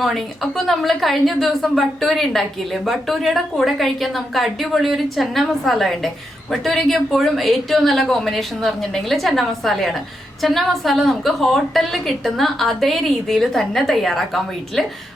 Morning. അപ്പോൾ നമ്മൾ കഴിഞ്ഞ ദിവസം ബട്ടൂരി ഉണ്ടാക്കിയില്ലേ? ബട്ടൂരിയുടെ കൂടെ കഴിക്കാൻ നമുക്ക് അടിപൊളി ഒരു ചന്ന മസാല വേണ്ടേ? ബട്ടൂരിക്ക് എപ്പോഴും ഏറ്റവും നല്ല കോമ്പിനേഷൻ എന്ന് പറഞ്ഞിട്ടുണ്ടെങ്കിൽ ചന്ന മസാലയാണ്. ചന്ന മസാല നമുക്ക് ഹോട്ടലിൽ കിട്ടുന്ന അതേ രീതിയിൽ തന്നെ തയ്യാറാക്കാം.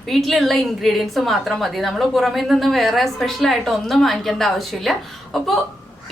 വീട്ടിലുള്ള ഇൻഗ്രീഡിയൻസ് മാത്രം മതി. നമ്മൾ പുറമേ നിന്ന് വേറെ സ്പെഷ്യലായിട്ട് ഒന്നും വാങ്ങിക്കേണ്ട ആവശ്യമില്ല. അപ്പോൾ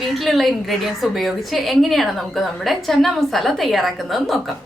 വീട്ടിലുള്ള ഇൻഗ്രീഡിയൻസ് ഉപയോഗിച്ച് എങ്ങനെയാണ് നമുക്ക് നമ്മുടെ ചന്ന മസാല തയ്യാറാക്കുന്നത് നോക്കാം.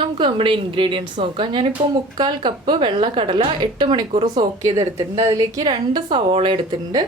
നമുക്ക് നമ്മുടെ ഇൻഗ്രീഡിയൻസ് നോക്കാം. ഞാനിപ്പോൾ 3/4 കപ്പ് വെള്ളക്കടല 8 മണിക്കൂർ സോക്ക് ചെയ്തെടുത്തിട്ടുണ്ട്. അതിലേക്ക് 2 സവോള എടുത്തിട്ടുണ്ട്,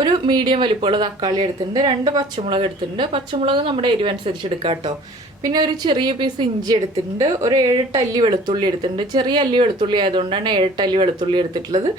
ഒരു മീഡിയം വലിപ്പമുള്ള തക്കാളി എടുത്തിട്ടുണ്ട്, 2 പച്ചമുളക് എടുത്തിട്ടുണ്ട്. പച്ചമുളക് നമ്മുടെ എരിവനുസരിച്ച് എടുക്കാം കേട്ടോ. പിന്നെ ഒരു ചെറിയ പീസ് ഇഞ്ചി എടുത്തിട്ടുണ്ട്, ഒരു 7-8 അല്ലി വെളുത്തുള്ളി എടുത്തിട്ടുണ്ട്. ചെറിയ അല്ലി വെളുത്തുള്ളി ആയതുകൊണ്ടാണ് 7-8 അല്ലി വെളുത്തുള്ളി എടുത്തിട്ടുള്ളത്.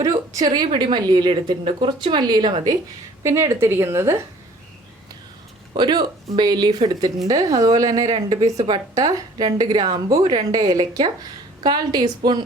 ഒരു ചെറിയ പിടി മല്ലിയില എടുത്തിട്ടുണ്ട്, കുറച്ച് മല്ലിയില മതി. പിന്നെ എടുത്തിരിക്കുന്നത് ഒരു ബേ ലീഫ് എടുത്തിട്ടുണ്ട്, അതുപോലെ തന്നെ 2 പീസ് പട്ട, 2 ഗ്രാമ്പു, 2 ഏലക്ക, 1/4 ടീസ്പൂൺ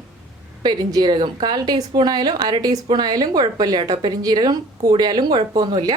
പെരിഞ്ജീരകം. 1/4 ടീസ്പൂൺ ആയാലും 1/2 ടീസ്പൂൺ ആയാലും കുഴപ്പമില്ല കേട്ടോ. പെരിഞ്ജീരകം കൂടിയാലും കുഴപ്പമൊന്നുമില്ല.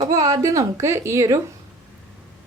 അപ്പോൾ ആദ്യം നമുക്ക് ഈ ഒരു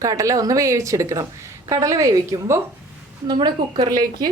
കടല ഒന്ന് വേവിച്ചെടുക്കണം. കടല വേവിക്കുമ്പോൾ നമ്മുടെ കുക്കറിലേക്ക്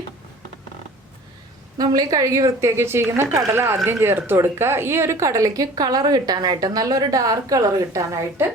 നമ്മൾ ഈ കഴുകി വൃത്തിയാക്കി വെച്ചിരിക്കുന്ന കടല ആദ്യം ചേർത്ത് കൊടുക്കുക. ഈ ഒരു കടലയ്ക്ക് കളർ കിട്ടാനായിട്ട്, നല്ലൊരു ഡാർക്ക് കളർ കിട്ടാനായിട്ട്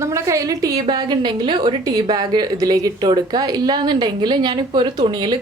നമ്മുടെ കയ്യിൽ ടീ ബാഗ് ഉണ്ടെങ്കിൽ ഒരു ടീ ബാഗ് ഇതിലേക്ക് ഇട്ട് കൊടുക്കുക. ഇല്ലാന്നുണ്ടെങ്കിൽ ഞാനിപ്പോൾ ഒരു തുണിയിൽ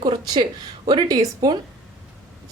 ഒരു ടീസ്പൂൺ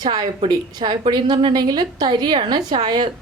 ചായപ്പൊടി എന്ന് പറഞ്ഞിട്ടുണ്ടെങ്കിൽ തരിയാണ്,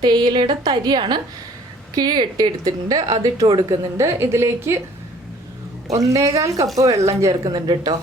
തേയിലയുടെ തരിയാണ്, കിഴി കെട്ടിയെടുത്തിട്ടുണ്ട്, അതിട്ട് കൊടുക്കുന്നുണ്ട്. ഇതിലേക്ക് 1/4 കപ്പ് വെള്ളം ചേർക്കുന്നുണ്ട് കേട്ടോ.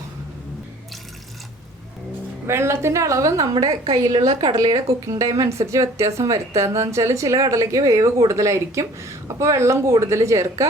വെള്ളത്തിൻ്റെ അളവ് നമ്മുടെ കയ്യിലുള്ള കടലയുടെ കുക്കിംഗ് ടൈം അനുസരിച്ച് വ്യത്യാസം വരുത്തുക. എന്താണെന്ന് വെച്ചാൽ ചില കടലയ്ക്ക് വേവ് കൂടുതലായിരിക്കും, അപ്പോൾ വെള്ളം കൂടുതൽ ചേർക്കുക.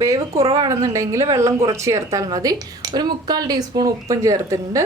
വേവ് കുറവാണെന്നുണ്ടെങ്കിൽ വെള്ളം കുറച്ച് ചേർത്താൽ മതി. ഒരു 3/4 ടീസ്പൂൺ ഉപ്പും ചേർത്തിട്ടുണ്ട്.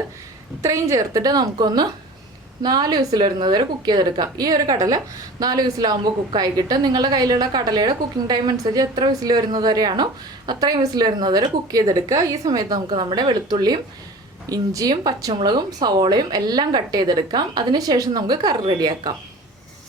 ഇത്രയും ചേർത്തിട്ട് നമുക്കൊന്ന് 4 വിസിൽ വരുന്നത് വരെ കുക്ക് ചെയ്തെടുക്കാം. ഈ ഒരു കടല 4 വിസിലാകുമ്പോൾ കുക്കായി കിട്ടും. നിങ്ങളുടെ കയ്യിലുള്ള കടലയുടെ കുക്കിംഗ് ടൈം അനുസരിച്ച് എത്ര വിസിൽ വരുന്നത് വരെയാണോ അത്രയും വിസിൽ വരുന്നത് വരെ കുക്ക് ചെയ്തെടുക്കുക. ഈ സമയത്ത് നമുക്ക് നമ്മുടെ വെളുത്തുള്ളിയും ഇഞ്ചിയും പച്ചമുളകും സവോളയും എല്ലാം കട്ട് ചെയ്തെടുക്കാം. അതിനുശേഷം നമുക്ക് കറി റെഡിയാക്കാം.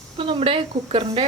ഇപ്പോൾ നമ്മുടെ കുക്കറിൻ്റെ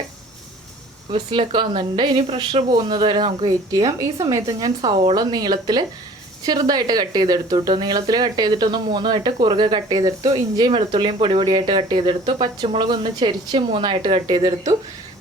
വിസിലൊക്കെ വന്നിട്ടുണ്ട്. ഇനി പ്രഷർ പോകുന്നത് വരെ നമുക്ക് വെയിറ്റ് ചെയ്യാം. ഈ സമയത്ത് ഞാൻ സവോള നീളത്തിൽ ചെറുതായിട്ട് കട്ട് ചെയ്തെടുത്തു കേട്ടോ. നീളത്തിൽ കട്ട് ചെയ്തിട്ടൊന്ന് 3 കുറുകെ കട്ട് ചെയ്തെടുത്തു. ഇഞ്ചിയും വെളുത്തുള്ളിയും പൊടിയായിട്ട് കട്ട് ചെയ്തെടുത്തു. പച്ചമുളക് ഒന്ന് ചരിച്ച് 3 കട്ട് ചെയ്തെടുത്തു.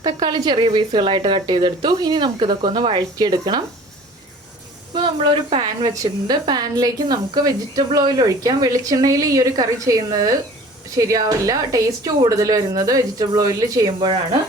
തക്കാളി ചെറിയ പീസുകളായിട്ട് കട്ട് ചെയ്തെടുത്തു. ഇനി നമുക്കിതൊക്കെ ഒന്ന് വഴറ്റിയെടുക്കണം. ഇപ്പോൾ നമ്മളൊരു പാൻ വെച്ചിട്ടുണ്ട്. പാനിലേക്ക് നമുക്ക് വെജിറ്റബിൾ ഓയിൽ ഒഴിക്കാം. വെളിച്ചെണ്ണയിൽ ഈ ഒരു കറി ചെയ്യുന്നത് ശരിയാവില്ല. ടേസ്റ്റ് കൂടുതൽ വരുന്നത് വെജിറ്റബിൾ ഓയിലിൽ ചെയ്യുമ്പോഴാണ്.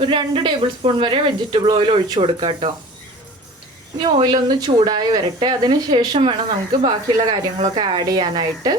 ഒരു 2 ടേബിൾ സ്പൂൺ വരെ വെജിറ്റബിൾ ഓയിൽ ഒഴിച്ചു കൊടുക്കാം കേട്ടോ. ഇനി ഓയിലൊന്ന് ചൂടായി വരട്ടെ. അതിന് ശേഷം വേണം നമുക്ക് ബാക്കിയുള്ള കാര്യങ്ങളൊക്കെ ആഡ് ചെയ്യാനായിട്ട്.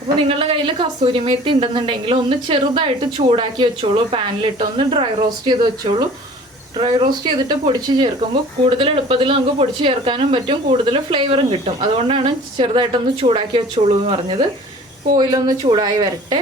അപ്പോൾ നിങ്ങളുടെ കയ്യിൽ കസൂരി മേത്തി ഉണ്ടെന്നുണ്ടെങ്കിൽ ഒന്ന് ചെറുതായിട്ട് ചൂടാക്കി വെച്ചോളൂ. പാനിലിട്ട് ഒന്ന് ഡ്രൈ റോസ്റ്റ് ചെയ്ത് വെച്ചോളൂ. ഡ്രൈ റോസ്റ്റ് ചെയ്തിട്ട് പൊടിച്ച് ചേർക്കുമ്പോൾ കൂടുതൽ എളുപ്പത്തിൽ നമുക്ക് പൊടിച്ച് ചേർക്കാനും പറ്റും, കൂടുതൽ ഫ്ലേവറും കിട്ടും. അതുകൊണ്ടാണ് ചെറുതായിട്ടൊന്ന് ചൂടാക്കി വെച്ചോളൂ എന്ന് പറഞ്ഞത്. അപ്പോൾ ഓയിലൊന്ന് ചൂടായി വരട്ടെ.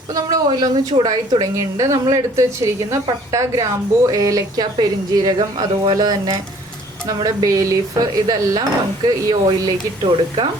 അപ്പോൾ നമ്മുടെ ഓയിലൊന്ന് ചൂടായി തുടങ്ങിയിട്ടുണ്ട്. നമ്മൾ എടുത്ത് വെച്ചിരിക്കുന്ന പട്ട, ഗ്രാമ്പൂ, ഏലക്ക, പെരിഞ്ജീരകം, അതുപോലെ തന്നെ നമ്മുടെ ബേ ലീഫ്, ഇതെല്ലാം നമുക്ക് ഈ ഓയിലിലേക്ക് ഇട്ട് കൊടുക്കാം.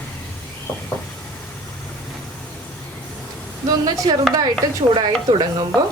ഇതൊന്ന് ചെറുതായിട്ട് ചൂടായി തുടങ്ങുമ്പോൾ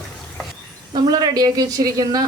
നമ്മൾ റെഡിയാക്കി വെച്ചിരിക്കുന്ന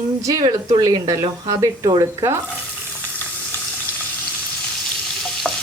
ഇഞ്ചി വെളുത്തുള്ളി ഉണ്ടല്ലോ, അതിട്ട് കൊടുക്കുക.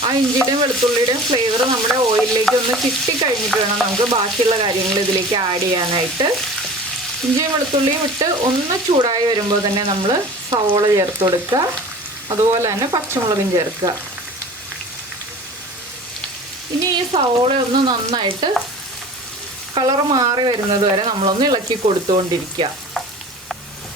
ആ ഇഞ്ചിയുടെയും വെളുത്തുള്ളിയുടെയും ഫ്ലേവർ നമ്മുടെ ഓയിലിലേക്ക് ഒന്ന് കിട്ടിക്കഴിഞ്ഞിട്ട് വേണം നമുക്ക് ബാക്കിയുള്ള കാര്യങ്ങൾ ഇതിലേക്ക് ആഡ് ചെയ്യാനായിട്ട്. ഇഞ്ചിയും വെളുത്തുള്ളിയും ഇട്ട് ഒന്ന് ചൂടായി വരുമ്പോൾ തന്നെ നമ്മൾ സവോള ചേർത്ത് കൊടുക്കുക. അതുപോലെ തന്നെ പച്ചമുളകും ചേർക്കുക. ഇനി ഈ സവോള ഒന്ന് നന്നായിട്ട് കളർ മാറി വരുന്നത് വരെ നമ്മളൊന്ന് ഇളക്കി കൊടുത്തുകൊണ്ടിരിക്കുക.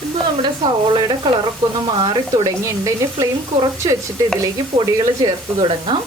ഇപ്പോൾ നമ്മുടെ സവോളയുടെ കളറൊക്കെ ഒന്ന് മാറി തുടങ്ങിയിട്ടുണ്ട്. ഇനി ഫ്ലെയിം കുറച്ച് വെച്ചിട്ട് ഇതിലേക്ക് പൊടികൾ ചേർത്ത് തുടങ്ങാം.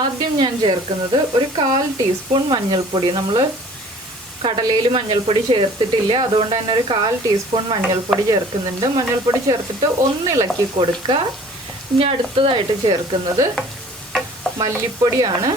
ആദ്യം ഞാൻ ചേർക്കുന്നത് ഒരു 1/4 ടീസ്പൂൺ മഞ്ഞൾപ്പൊടി. നമ്മൾ കടലയിൽ മഞ്ഞൾപ്പൊടി ചേർത്തിട്ടില്ല, അതുകൊണ്ട് തന്നെ ഒരു 1/4 ടീസ്പൂൺ മഞ്ഞൾപ്പൊടി ചേർക്കുന്നുണ്ട്. മഞ്ഞൾപ്പൊടി ചേർത്തിട്ട് ഒന്ന് ഇളക്കി കൊടുക്കുക. ഇനി അടുത്തതായിട്ട് ചേർക്കുന്നത് മല്ലിപ്പൊടിയാണ്.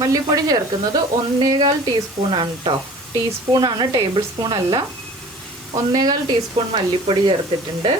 മല്ലിപ്പൊടി ചേർക്കുന്നത് 1/4 ടീസ്പൂണാണ് കേട്ടോ. ടീസ്പൂണാണ്, ടേബിൾ സ്പൂൺ അല്ല. 1/4 ടീസ്പൂൺ മല്ലിപ്പൊടി ചേർത്തിട്ടുണ്ട്.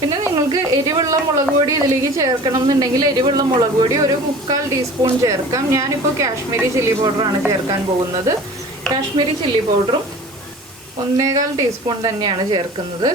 പിന്നെ നിങ്ങൾക്ക് എരിവുള്ള മുളക് പൊടി ഇതിലേക്ക് ചേർക്കണം എന്നുണ്ടെങ്കിൽ എരിവുള്ള മുളക് പൊടി ഒരു 3/4 ടീസ്പൂൺ ചേർക്കാം. ഞാനിപ്പോൾ കാശ്മീരി ചില്ലി പൗഡറാണ് ചേർക്കാൻ പോകുന്നത്. കാശ്മീരി ചില്ലി പൗഡറും 1/4 ടീസ്പൂൺ തന്നെയാണ് ചേർക്കുന്നത്.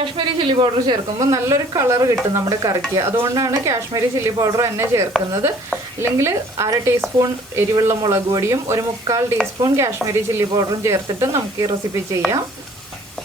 കാശ്മീരി ചില്ലി പൗഡർ ചേർക്കുമ്പോൾ നല്ലൊരു കളർ കിട്ടും നമ്മുടെ കറിക്ക്. അതുകൊണ്ടാണ് കാശ്മീരി ചില്ലി പൗഡർ തന്നെ ചേർക്കുന്നത്. അല്ലെങ്കിൽ 1/2 ടീസ്പൂൺ എരിവുള്ള മുളക് പൊടിയും 1/4 ടീസ്പൂൺ കാശ്മീരി ചില്ലി പൗഡറും ചേർത്തിട്ട് നമുക്ക് ഈ റെസിപ്പി ചെയ്യാം.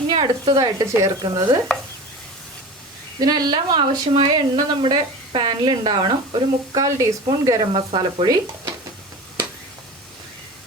ഇനി അടുത്തതായിട്ട് ചേർക്കുന്നത്, ഇതിനെല്ലാം ആവശ്യമായ എണ്ണ നമ്മുടെ പാനിൽ ഉണ്ടാവണം. 1/4 ടീസ്പൂൺ ഗരം മസാലപ്പൊടി,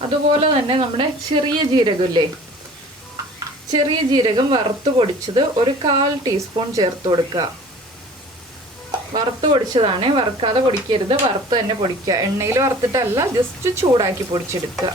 അതുപോലെ തന്നെ നമ്മുടെ ചെറിയ ജീരകമില്ലേ, ചെറിയ ജീരകം വറുത്ത് പൊടിച്ചത് 1/4 ടീസ്പൂൺ ചേർത്ത് കൊടുക്കുക. വറുത്ത് പൊടിച്ചതാണ്, വറുക്കാതെ പൊടിക്കരുത്, വറുത്ത് തന്നെ പൊടിക്കുക. എണ്ണയിൽ വറുത്തിട്ടല്ല, ജസ്റ്റ് ചൂടാക്കി പൊടിച്ചെടുക്കുക.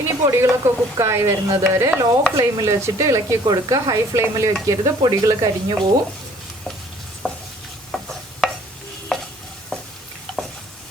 ഇനി പൊടികളൊക്കെ കുക്കായി വരുന്നത് വരെ ലോ ഫ്ലെയിമിൽ വെച്ചിട്ട് ഇളക്കി കൊടുക്കുക. ഹൈ ഫ്ലെയിമിൽ വെക്കരുത്, പൊടികൾ കരിഞ്ഞു പോവും.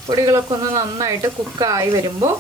പൊടികളൊക്കെ ഒന്ന് നന്നായിട്ട് കുക്കായി വരുമ്പോൾ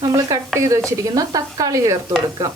നമ്മൾ കട്ട് ചെയ്ത് വെച്ചിരിക്കുന്ന തക്കാളി ചേർത്ത് കൊടുക്കാം.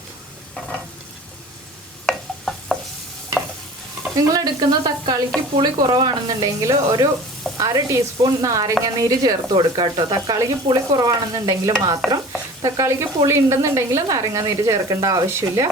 നിങ്ങൾ എടുക്കുന്ന തക്കാളിക്ക് പുളി കുറവാണെന്നുണ്ടെങ്കിൽ 1/2 ടീസ്പൂൺ നാരങ്ങ നീര് ചേർത്ത് കൊടുക്കുക കേട്ടോ. തക്കാളിക്ക് പുളി കുറവാണെന്നുണ്ടെങ്കിൽ മാത്രം. തക്കാളിക്ക് പുളി ഉണ്ടെന്നുണ്ടെങ്കിൽ നാരങ്ങ നീര് ചേർക്കേണ്ട ആവശ്യമില്ല.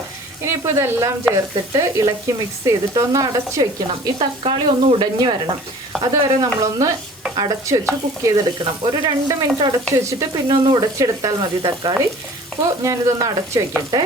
ഇനിയിപ്പോൾ ഇതെല്ലാം ചേർത്തിട്ട് ഇളക്കി മിക്സ് ചെയ്തിട്ട് ഒന്ന് അടച്ചു വെക്കണം. ഈ തക്കാളി ഒന്ന് ഉടഞ്ഞു വരണം, അതുവരെ നമ്മളൊന്ന് അടച്ചു വെച്ച് കുക്ക് ചെയ്തെടുക്കണം. 2 മിനിറ്റ് അടച്ചു വെച്ചിട്ട് പിന്നെ ഒന്ന് ഉടച്ചെടുത്താൽ മതി തക്കാളി. അപ്പോൾ ഞാനിതൊന്ന് അടച്ചു വെക്കട്ടെ.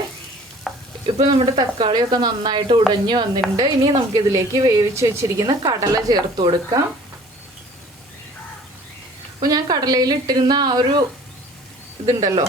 ഇപ്പോൾ നമ്മുടെ തക്കാളിയൊക്കെ നന്നായിട്ട് ഉടഞ്ഞു വന്നിട്ടുണ്ട്. ഇനി നമുക്കിതിലേക്ക് വേവിച്ച് വെച്ചിരിക്കുന്ന കടല ചേർത്ത് കൊടുക്കാം. അപ്പോൾ ഞാൻ കടലയിൽ ഇട്ടിരുന്ന ആ ഒരു ഇതുണ്ടല്ലോ,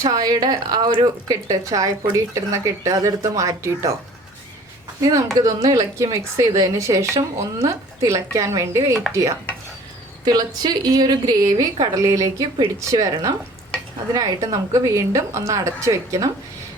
ചായയുടെ ആ ഒരു കെട്ട്, ചായപ്പൊടി ഇട്ടിരുന്ന കെട്ട്, അതെടുത്ത് മാറ്റിയിട്ടോ. ഇനി നമുക്കിതൊന്ന് ഇളക്കി മിക്സ് ചെയ്തതിന് ശേഷം ഒന്ന് തിളയ്ക്കാൻ വേണ്ടി വെയിറ്റ് ചെയ്യാം. തിളച്ച് ഈ ഒരു ഗ്രേവി കടലയിലേക്ക് പിടിച്ച് വരണം. അതിനായിട്ട് നമുക്ക് വീണ്ടും ഒന്ന് അടച്ചു വെക്കണം.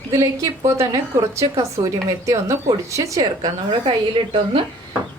ഇതിലേക്ക് ഇപ്പോൾ തന്നെ കുറച്ച് കസൂരി മെത്തി ഒന്ന് പൊടിച്ച് ചേർക്കാം. നമ്മുടെ കയ്യിലിട്ടൊന്ന്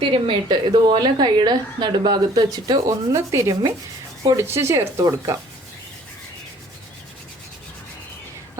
തിരുമ്മിയിട്ട് ഇതുപോലെ കൈയുടെ നടുഭാഗത്ത് വെച്ചിട്ട് ഒന്ന് തിരുമ്മി പൊടിച്ച് ചേർത്ത് കൊടുക്കാം.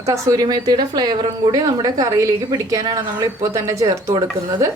കസൂരി മേത്തിയുടെ ഫ്ലേവറും കൂടി നമ്മുടെ കറിയിലേക്ക് പിടിക്കാനാണ് നമ്മളിപ്പോൾ തന്നെ ചേർത്ത് കൊടുക്കുന്നത്.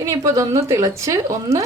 ഇനിയിപ്പോൾ ഇതൊന്ന് തിളച്ച് ഒന്ന്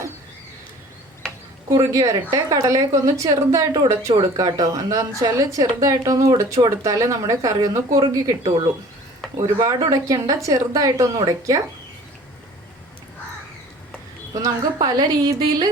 കുറുകി വരട്ടെ. കടലയൊക്കെ ഒന്ന് ചെറുതായിട്ട് ഉടച്ചു കൊടുക്കുക കേട്ടോ. എന്താണെന്ന് വെച്ചാൽ ചെറുതായിട്ടൊന്ന് ഉടച്ചു കൊടുത്താലേ നമ്മുടെ കറി ഒന്ന് കുറുകി കിട്ടുള്ളൂ. ഒരുപാട് ഉടയ്ക്കണ്ട, ചെറുതായിട്ടൊന്ന് ഉടയ്ക്കുക. അപ്പോൾ നമുക്ക് പല രീതിയിൽ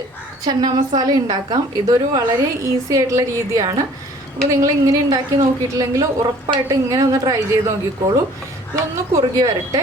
ചന്ന മസാല ഉണ്ടാക്കാം. ഇതൊരു വളരെ ഈസി ആയിട്ടുള്ള രീതിയാണ്. അപ്പോൾ നിങ്ങൾ ഇങ്ങനെ ഉണ്ടാക്കി നോക്കിയിട്ടില്ലെങ്കിൽ ഉറപ്പായിട്ട് ഇങ്ങനെ ഒന്ന് ട്രൈ ചെയ്ത് നോക്കിക്കോളൂ. ഇതൊന്ന് കുറുകി വരട്ടെ,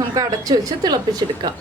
നമുക്ക് അടച്ചു വെച്ച് തിളപ്പിച്ചെടുക്കാം.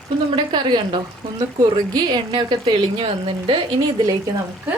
അപ്പോൾ നമ്മുടെ കറി കണ്ടോ ഒന്ന് കുറുകി എണ്ണയൊക്കെ തെളിഞ്ഞു വന്നിട്ടുണ്ട്. ഇനി ഇതിലേക്ക് നമുക്ക്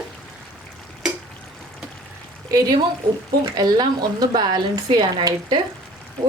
എരിവും ഉപ്പും എല്ലാം ഒന്ന് ബാലൻസ് ചെയ്യാനായിട്ട്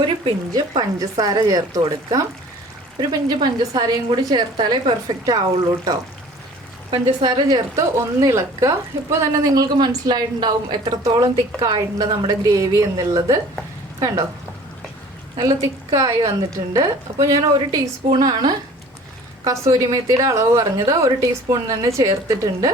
1 പിഞ്ച് പഞ്ചസാര ചേർത്ത് കൊടുക്കാം. 1 പിഞ്ച് പഞ്ചസാരയും കൂടി ചേർത്താലേ പെർഫെക്റ്റ് ആവുള്ളൂ കേട്ടോ. പഞ്ചസാര ചേർത്ത് ഒന്ന് ഇളക്കുക. ഇപ്പോൾ തന്നെ നിങ്ങൾക്ക് മനസ്സിലായിട്ടുണ്ടാവും എത്രത്തോളം തിക്കായിട്ടുണ്ട് നമ്മുടെ ഗ്രേവി എന്നുള്ളത്. കണ്ടോ, നല്ല തിക്കായി വന്നിട്ടുണ്ട്. അപ്പോൾ ഞാൻ 1 ടീസ്പൂണാണ് കസൂരി മേത്തിയുടെ അളവ് പറഞ്ഞത്, 1 ടീസ്പൂൺ തന്നെ ചേർത്തിട്ടുണ്ട്.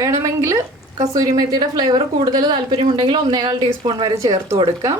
വേണമെങ്കിൽ കസൂരി മേത്തിയുടെ ഫ്ലേവർ കൂടുതൽ താല്പര്യമുണ്ടെങ്കിൽ 1/4 ടീസ്പൂൺ വരെ ചേർത്ത് കൊടുക്കാം.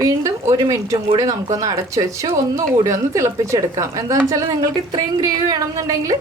വീണ്ടും 1 മിനിറ്റും കൂടി നമുക്കൊന്ന് അടച്ചു വെച്ച് ഒന്നുകൂടി ഒന്ന് തിളപ്പിച്ചെടുക്കാം. എന്താണെന്ന് വെച്ചാൽ നിങ്ങൾക്ക് ഇത്രയും ഗ്രേവി വേണമെന്നുണ്ടെങ്കിൽ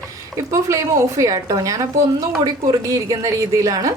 ഇപ്പോൾ ഫ്ലെയിം ഓഫ് ചെയ്യാം കേട്ടോ. ഞാനപ്പോൾ ഒന്നുകൂടി കുറുകിയിരിക്കുന്ന രീതിയിലാണ്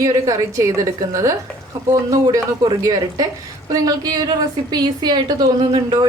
ഈ ഒരു കറി ചെയ്തെടുക്കുന്നത്. അപ്പോൾ ഒന്നുകൂടി ഒന്ന് കുറുകി വരട്ടെ. അപ്പോൾ നിങ്ങൾക്ക് ഈ ഒരു റെസിപ്പി ഈസി ആയിട്ട് തോന്നുന്നുണ്ടോ,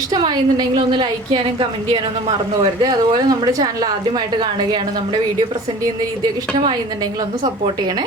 ഇഷ്ടമായി എന്നുണ്ടെങ്കിൽ ഒന്ന് ലൈക്ക് ചെയ്യാനും കമൻറ്റ് ചെയ്യാനും ഒന്നും മറന്നു പോകരുത്. അതുപോലെ നമ്മുടെ ചാനൽ ആദ്യമായിട്ട് കാണുകയാണ്, നമ്മുടെ വീഡിയോ പ്രസൻറ്റ് ചെയ്യുന്ന രീതിയൊക്കെ ഇഷ്ടമായി എന്നുണ്ടെങ്കിൽ ഒന്ന് സപ്പോർട്ട് ചെയ്യണേ.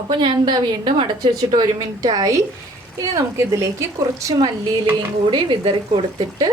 അപ്പോൾ ഞാൻ എന്താ വീണ്ടും അടച്ചു വെച്ചിട്ട് 1 മിനിറ്റ് ആയി. ഇനി നമുക്കിതിലേക്ക് കുറച്ച് മല്ലിയിലയും കൂടി വിതറി കൊടുത്തിട്ട്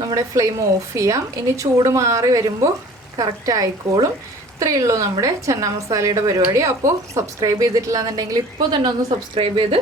നമ്മുടെ ഫ്ലെയിം ഓഫ് ചെയ്യാം. ഇനി ചൂട് മാറി വരുമ്പോൾ കറക്റ്റ് ആയിക്കോളും. ഇത്രയേ ഉള്ളൂ നമ്മുടെ ചന്ന മസാലയുടെ പരിപാടി. അപ്പോൾ സബ്സ്ക്രൈബ് ചെയ്തിട്ടില്ല എന്നുണ്ടെങ്കിൽ ഇപ്പോൾ തന്നെ ഒന്ന് സബ്സ്ക്രൈബ് ചെയ്ത്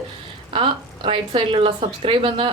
ആ റൈറ്റ് സൈഡിലുള്ള സബ്സ്ക്രൈബ് എന്ന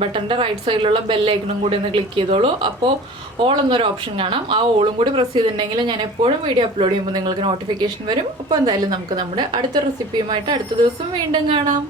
ബട്ടൻ്റെ റൈറ്റ് സൈഡിലുള്ള ബെല്ലൈക്കണും കൂടി ഒന്ന് ക്ലിക്ക് ചെയ്തോളൂ. അപ്പോൾ ഓൾ എന്നൊരു ഓപ്ഷൻ കാണാം. ആ ഓളും കൂടി പ്രസ് ചെയ്തിട്ടുണ്ടെങ്കിൽ ഞാൻ എപ്പോഴും വീഡിയോ അപ്ലോഡ് ചെയ്യുമ്പോൾ നിങ്ങൾക്ക് നോട്ടിഫിക്കേഷൻ വരും. അപ്പോൾ എന്തായാലും നമുക്ക് നമ്മുടെ അടുത്ത റെസിപ്പിയുമായിട്ട് അടുത്ത ദിവസം വീണ്ടും കാണാം.